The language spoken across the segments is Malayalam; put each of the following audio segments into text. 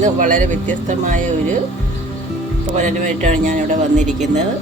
ഇത് വളരെ വ്യത്യസ്തമായ ഒരു തോരനുമായിട്ടാണ് ഞാനിവിടെ വന്നിരിക്കുന്നത്.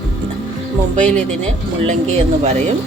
മുംബൈയിൽ ഇതിന് മുള്ളങ്കി എന്ന് പറയും.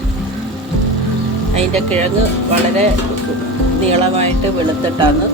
അതിൻ്റെ കിഴങ്ങ് വളരെ നീളമായിട്ട് വെളുത്തിട്ടാണ്.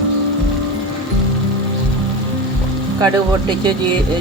കടുക് പൊട്ടിച്ച്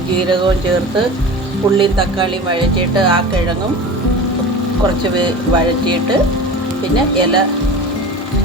ജീരകവും ചേർത്ത് ഉള്ളിയും തക്കാളിയും വഴറ്റിയിട്ട് ആ കിഴങ്ങും കുറച്ച് വഴറ്റിയിട്ട് പിന്നെ ഇല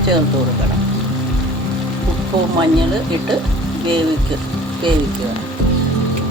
ചേർത്ത് കൊടുക്കണം. ഉപ്പും മഞ്ഞൾ ഇട്ട് വേവിക്കുക.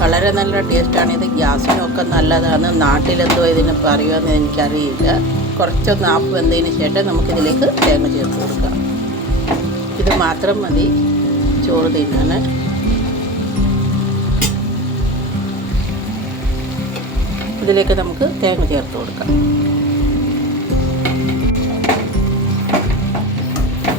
വളരെ നല്ല ടേസ്റ്റാണ്. ഇത് ഗ്യാസിനൊക്കെ നല്ലതാണ്. നാട്ടിലെന്തോ ഇതിന് പറയുമെന്ന് എനിക്കറിയില്ല. കുറച്ചൊന്ന് ആപ്പ് വെന്തതിന് ശേഷം നമുക്കിതിലേക്ക് തേങ്ങ ചേർത്ത് കൊടുക്കാം. ഇത് മാത്രം മതി ചോറ് തിന്നാൻ. ഇതിലേക്ക് നമുക്ക് തേങ്ങ ചേർത്ത് കൊടുക്കാം.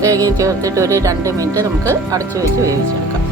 തേങ്ങയും ചേർത്തിട്ട് ഒരു 2 മിനിറ്റ് നമുക്ക് അടച്ചു വെച്ച് വേവിച്ചെടുക്കാം.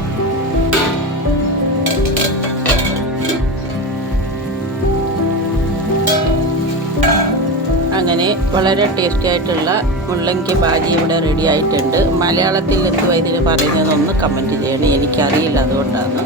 അങ്ങനെ വളരെ ടേസ്റ്റി ആയിട്ടുള്ള മുള്ളങ്കി ഭാജി ഇവിടെ റെഡി ആയിട്ടുണ്ട്. മലയാളത്തിൽ എന്തുവാ ഇതിന് പറയുന്നതെന്നൊന്ന് കമൻറ്റ് ചെയ്യണേ, എനിക്കറിയില്ല, അതുകൊണ്ടാണ്.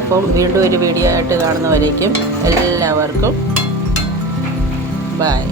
അപ്പം വീണ്ടും ഒരു വീഡിയോ ആയിട്ട് കാണുന്നവരേക്കും എല്ലാവർക്കും ബൈ.